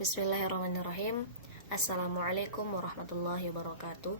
Bismillahirrahmanirrahim. Assalamualaikum warahmatullahi wabarakatuh.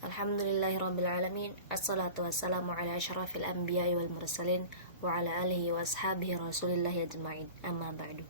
Alhamdulillahirrabbilalamin. Assalatu wassalamu ala asyrafil anbiya'i wal mursalin wa ala alihi wa ashabihi rasulillahi ajma'in. Amma ba'du.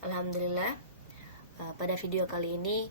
Alhamdulillah, pada video kali ini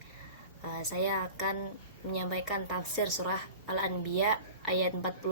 saya akan menyampaikan tafsir surah Al-Anbiya ayat 45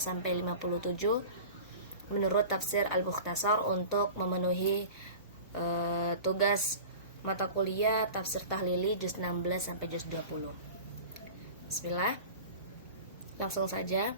sampai 57 menurut tafsir Al-Mukhtasar untuk memenuhi tugas mata kuliah tafsir tahlili juz 16 sampai juz 20. Bismillah. Langsung saja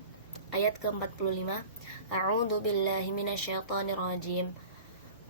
ayat ke-45. A'udzu billahi minasyaitonir rajim.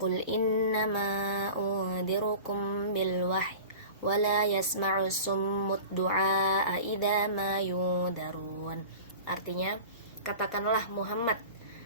Qul innama unzirukum bil wahyi wa la yasma'u summud du'a idza ma yunzarun. Artinya, katakanlah Muhammad,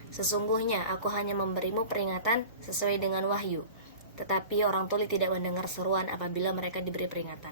sesungguhnya aku hanya memberimu peringatan sesuai dengan wahyu, tetapi orang tuli tidak mendengar seruan apabila mereka diberi peringatan.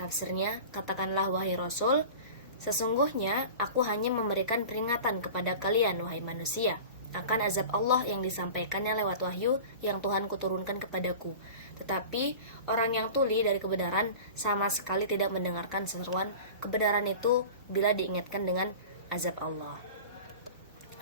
Tafsirnya, katakanlah wahai Rasul, sesungguhnya aku hanya memberikan peringatan kepada kalian, wahai manusia, akan azab Allah yang disampaikannya lewat wahyu yang Tuhan kuturunkan kepadaku. Tetapi orang yang tuli dari kebenaran sama sekali tidak mendengarkan seruan kebenaran itu bila diingatkan dengan azab Allah.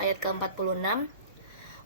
Ayat ke-46.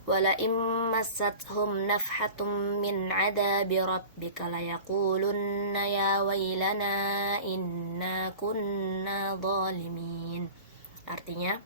Wala immasathum nafhatum min adabi rabbika layaqulunna ya wailana inna kunna zalimin. Artinya,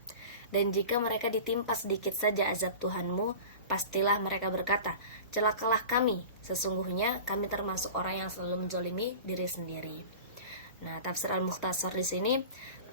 dan jika mereka ditimpa sedikit saja azab Tuhanmu, pastilah mereka berkata, celakalah kami, sesungguhnya kami termasuk orang yang selalu menzalimi diri sendiri. Nah, tafsir Al-Mukhtasar di sini,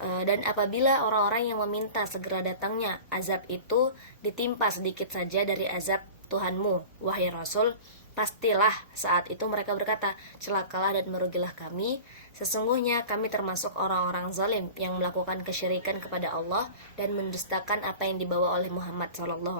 dan apabila orang-orang yang meminta segera datangnya azab itu ditimpa sedikit saja dari azab Tuhanmu, wahai Rasul, pastilah saat itu mereka berkata, celakalah dan merugilah kami, sesungguhnya kami termasuk orang-orang zalim yang melakukan kesyirikan kepada Allah dan mendustakan apa yang dibawa oleh Muhammad SAW.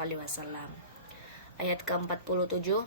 Ayat ke-47.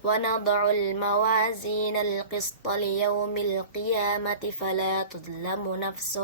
وَنَضَعُ الْمَوَازِينَ الْقِسْطَ لِيَوْمِ الْقِيَامَةِ فَلَا تُظْلَمُ نَفْسٌ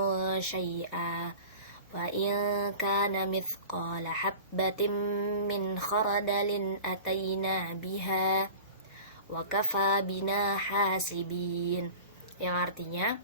شَيْئًا وَإِنْ كَانَ مِثْقَالَ حَبَّةٍ مِّنْ خَرَدَلٍ أَتَيْنَا بِهَا وَكَفَى بِنَا حَاسِبِينَ, yang artinya,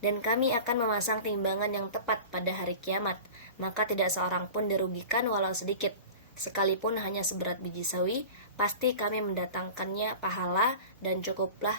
dan kami akan memasang timbangan yang tepat pada hari kiamat, maka tidak seorang pun dirugikan walau sedikit, sekalipun hanya seberat biji sawi, pasti kami mendatangkannya pahala dan cukuplah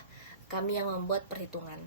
kami yang membuat perhitungan.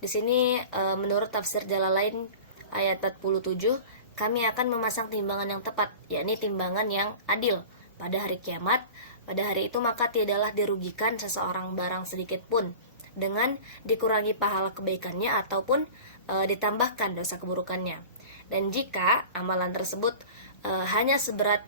Di sini menurut tafsir Jalalain ayat 47, kami akan memasang timbangan yang tepat, yakni timbangan yang adil pada hari kiamat. Pada hari itu maka tidaklah dirugikan seseorang barang sedikit pun dengan dikurangi pahala kebaikannya ataupun ditambahkan dosa keburukannya. Dan jika amalan tersebut hanya seberat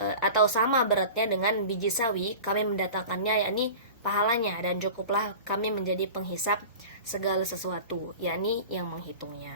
atau sama beratnya dengan biji sawi, kami mendatangkannya, yakni pahalanya, dan cukuplah kami menjadi penghisap segala sesuatu, yakni yang menghitungnya.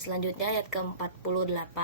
Selanjutnya ayat ke-48.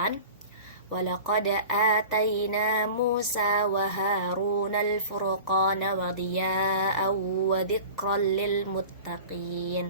وَلَقَدْ آتَيْنَا مُوسَى وَهَارُونَ الْفُرْقَانَ وَضِيَاءً وَذِكْرًا لِلْمُتَّقِينَ.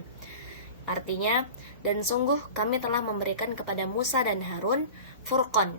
Artinya, dan sungguh kami telah memberikan kepada Musa dan Harun Furqan,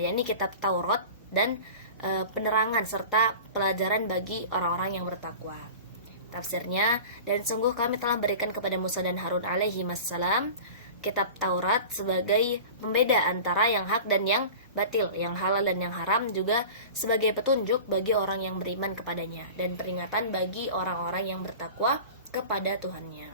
yakni kitab Taurat dan penerangan serta pelajaran bagi orang-orang yang bertakwa. Tafsirnya, dan sungguh kami telah berikan kepada Musa dan Harun alaihi wassalam kitab Taurat sebagai pembeda antara yang hak dan yang batil, yang halal dan yang haram, juga sebagai petunjuk bagi orang yang beriman kepadanya dan peringatan bagi orang-orang yang bertakwa kepada Tuhannya.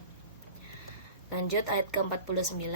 Lanjut ayat ke-49.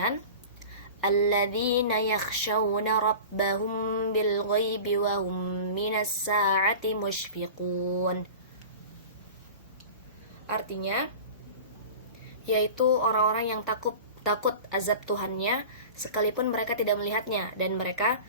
Alladzina yakhshawna rabbahum bil ghaibi wa hum minas sa'ati mushfiqun. Artinya, yaitu orang-orang yang takut azab Tuhannya sekalipun mereka tidak melihatnya, dan mereka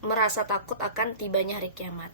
merasa takut akan tibanya hari kiamat.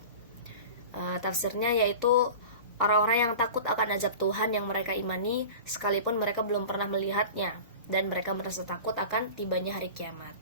Tafsirnya yaitu orang-orang yang takut akan azab Tuhan yang mereka imani sekalipun mereka belum pernah melihatnya, dan mereka merasa takut akan tibanya hari kiamat.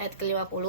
Ayat ke-50.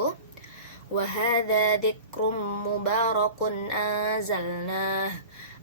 Wa hadza dzikrum mubarakun anzalnah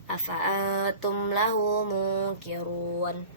afa'atum lahu munkirun.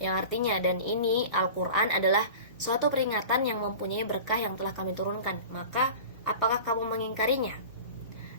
Yang artinya, dan ini Al-Quran adalah suatu peringatan yang mempunyai berkah yang telah kami turunkan, maka apakah kamu mengingkarinya?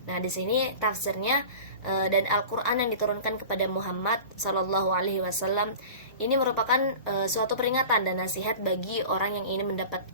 Nah, di sini tafsirnya dan Al-Qur'an yang diturunkan kepada Muhammad Sallallahu Alaihi Wasallam ini merupakan suatu peringatan dan nasihat bagi orang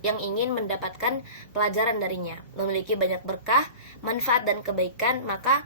yang ingin mendapatkan pelajaran darinya, memiliki banyak berkah, manfaat dan kebaikan. Maka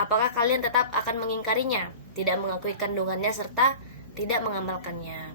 apakah kalian tetap akan mengingkarinya, tidak mengakui kandungannya serta tidak mengamalkannya?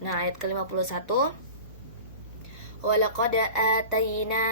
Nah, ayat ke-51, وَلَقَدْ آتَيْنَا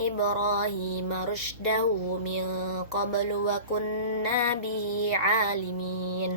إِبْرَاهِيمَ رُشْدَهُ مِنْ قَبْلُ وَكُنَّا بِهِ عَالِمِينَ.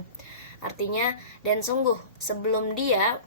Artinya, dan sungguh sebelum dia,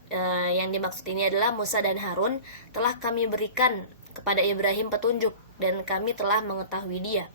yang dimaksud ini adalah Musa dan Harun, telah kami berikan kepada Ibrahim petunjuk dan kami telah mengetahui dia.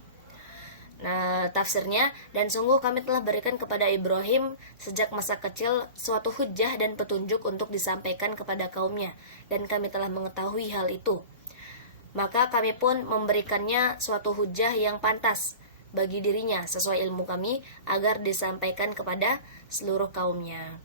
Nah, tafsirnya, dan sungguh kami telah berikan kepada Ibrahim sejak masa kecil suatu hujjah dan petunjuk untuk disampaikan kepada kaumnya, dan kami telah mengetahui hal itu. Maka kami pun memberikannya suatu hujjah yang pantas bagi dirinya sesuai ilmu kami agar disampaikan kepada seluruh kaumnya.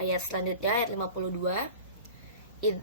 Ayat selanjutnya, ayat 52. إذ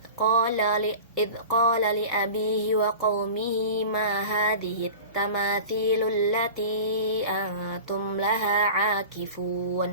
قال لأبيه وقومه ما هذه التماثيل التي أنتم لها عاكفون.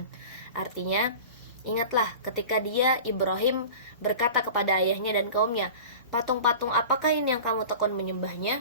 Artinya, ingatlah ketika dia Ibrahim berkata kepada ayahnya dan kaumnya, patung-patung apakah ini yang kamu tekun menyembahnya?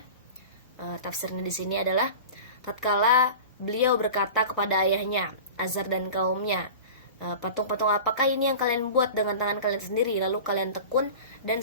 Tafsirnya di sini adalah, tatkala beliau berkata kepada ayahnya, Azar dan kaumnya, patung-patung apakah ini yang kalian buat dengan tangan kalian sendiri, lalu kalian tekun dan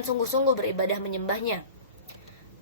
sungguh-sungguh beribadah menyembahnya.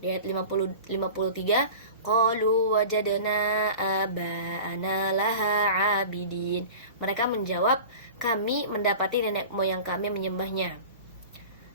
Di ayat 53, qalu wajadna aba'ana laha abidin. Mereka menjawab, kami mendapati nenek moyang kami menyembahnya.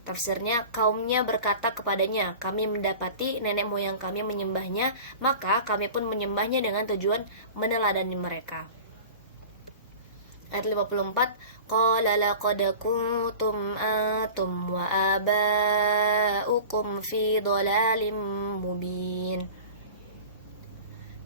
Tafsirnya, kaumnya berkata kepadanya, kami mendapati nenek moyang kami menyembahnya, maka kami pun menyembahnya dengan tujuan meneladani mereka. Ayat 54, qala laqad kuntum antum wa aba'ukum fi dhalalin mubin.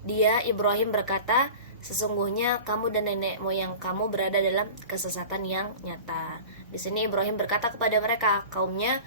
Dia Ibrahim berkata, sesungguhnya kamu dan nenek moyang kamu berada dalam kesesatan yang nyata. Di sini Ibrahim berkata kepada mereka, kaumnya,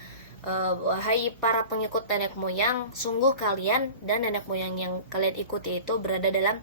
wahai para pengikut nenek moyang, sungguh kalian dan nenek moyang yang kalian ikuti itu berada dalam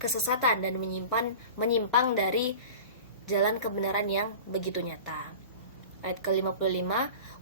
kesesatan dan menyimpang dari jalan kebenaran yang begitu nyata. Ayat ke-55,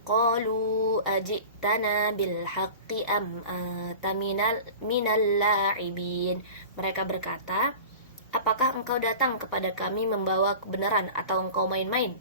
qalu ajitana bil haqqi am anta minal la'ibin. Mereka berkata, apakah engkau datang kepada kami membawa kebenaran atau engkau main-main?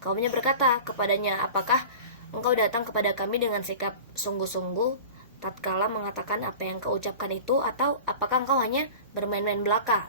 Kaumnya berkata kepadanya, apakah engkau datang kepada kami dengan sikap sungguh-sungguh tatkala mengatakan apa yang kau ucapkan itu, atau apakah engkau hanya bermain-main belaka?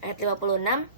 Ayat 56,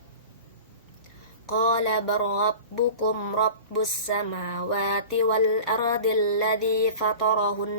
qala bal rabbukum rabbus samawati wal ardi alladhi fatarahun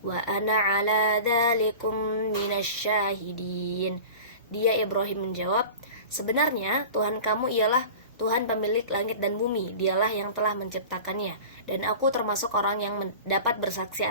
wa ana ala dzalikum minasyahidin. Dia Ibrahim menjawab, sebenarnya Tuhan kamu ialah Tuhan pemilik langit dan bumi, dialah yang telah menciptakannya, dan aku termasuk orang yang dapat bersaksi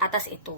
atas itu.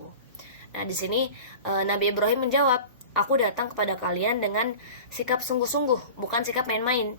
Nah, di sini Nabi Ibrahim menjawab, aku datang kepada kalian dengan sikap sungguh-sungguh, bukan sikap main-main.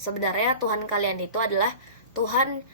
Sebenarnya Tuhan kalian itu adalah Tuhan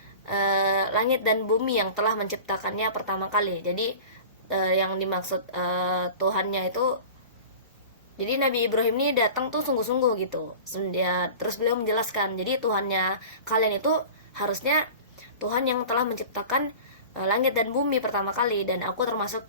langit dan bumi yang telah menciptakannya pertama kali. Jadi yang dimaksud Tuhannya itu, jadi Nabi Ibrahim ini datang tuh sungguh-sungguh gitu. Terus beliau menjelaskan, jadi Tuhannya kalian itu harusnya Tuhan yang telah menciptakan langit dan bumi pertama kali, dan aku termasuk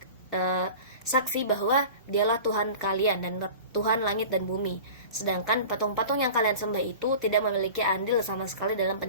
saksi bahwa dialah Tuhan kalian dan Tuhan langit dan bumi. Sedangkan patung-patung yang kalian sembah itu tidak memiliki andil sama sekali dalam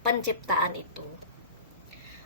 penciptaan itu.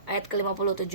Ayat ke-57,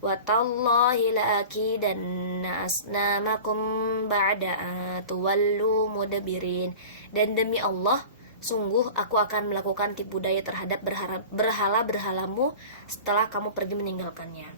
wa tallahi la'akidanna asnamakum ba'da tuwallu mudbirin. Dan demi Allah, sungguh aku akan melakukan tipu daya terhadap berhala-berhalamu setelah kamu pergi meninggalkannya.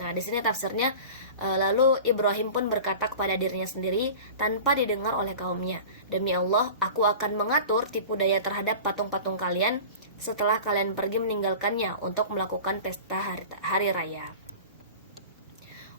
Nah, di sini tafsirnya, lalu Ibrahim pun berkata kepada dirinya sendiri tanpa didengar oleh kaumnya, demi Allah, aku akan mengatur tipu daya terhadap patung-patung kalian setelah kalian pergi meninggalkannya untuk melakukan pesta hari raya.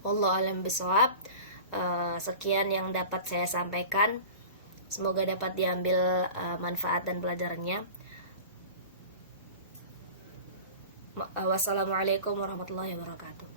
Wallahu a'lam bishawab. Sekian yang dapat saya sampaikan. Semoga dapat diambil manfaat dan pelajarannya. Wassalamualaikum warahmatullahi wabarakatuh.